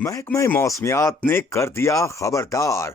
محکمہ موسمیات نے کر دیا خبردار۔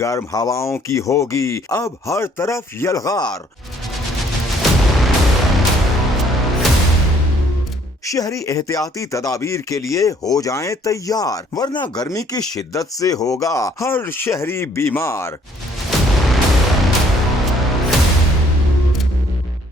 گرم ہواؤں کی ہوگی اب ہر طرف یلغار۔ شہری احتیاطی تدابیر کے لیے ہو جائیں تیار، ورنہ گرمی کی شدت سے ہوگا ہر شہری بیمار۔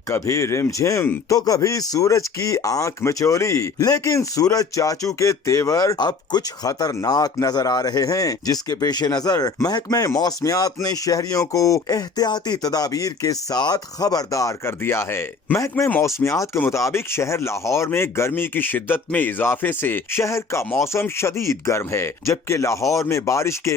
کبھی رم جھم تو کبھی سورج کی آنکھ مچولی، لیکن سورج چاچو کے تیور اب کچھ خطرناک نظر آ رہے ہیں، جس کے پیش نظر محکمہ موسمیات نے شہریوں کو احتیاطی تدابیر کے ساتھ خبردار کر دیا ہے۔ محکمہ موسمیات کے مطابق شہر لاہور میں گرمی کی شدت میں اضافے سے شہر کا موسم شدید گرم ہے، جبکہ لاہور میں بارش کے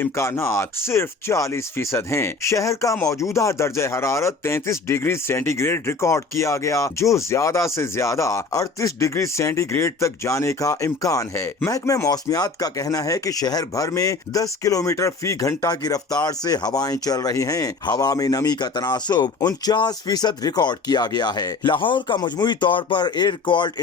امکانات صرف 40% ہیں۔ شہر کا موجودہ درجہ حرارت 33 ڈگری سینٹی گریڈ ریکارڈ کیا گیا، جو زیادہ سے زیادہ 38 ڈگری سینٹی گریڈ تک جانے کا امکان ہے۔ محکمہ موسمیات کا کہنا ہے کہ شہر بھر میں 10 کلومیٹر فی گھنٹہ کی رفتار سے ہوائیں چل رہی ہیں۔ ہوا میں نمی کا تناسب 49% ریکارڈ کیا گیا ہے۔ لاہور کا مجموعی طور per air quality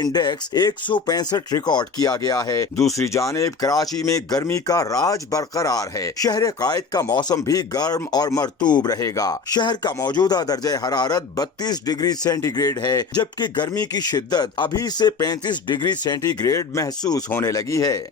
index 165 record کیا گیا ہے۔ دوسری جانب کراچی میں گرمی کا راج برقرار ہے۔ شہر قائد کا موسم بھی گرم اور مرطوب رہے گا۔ شہر کا موجودہ درجہ حرارت 32 ڈگری سینٹی گریڈ ہے، جبکہ گرمی کی شدت ابھی سے 35 ڈگری سینٹی گریڈ محسوس ہونے لگی ہے۔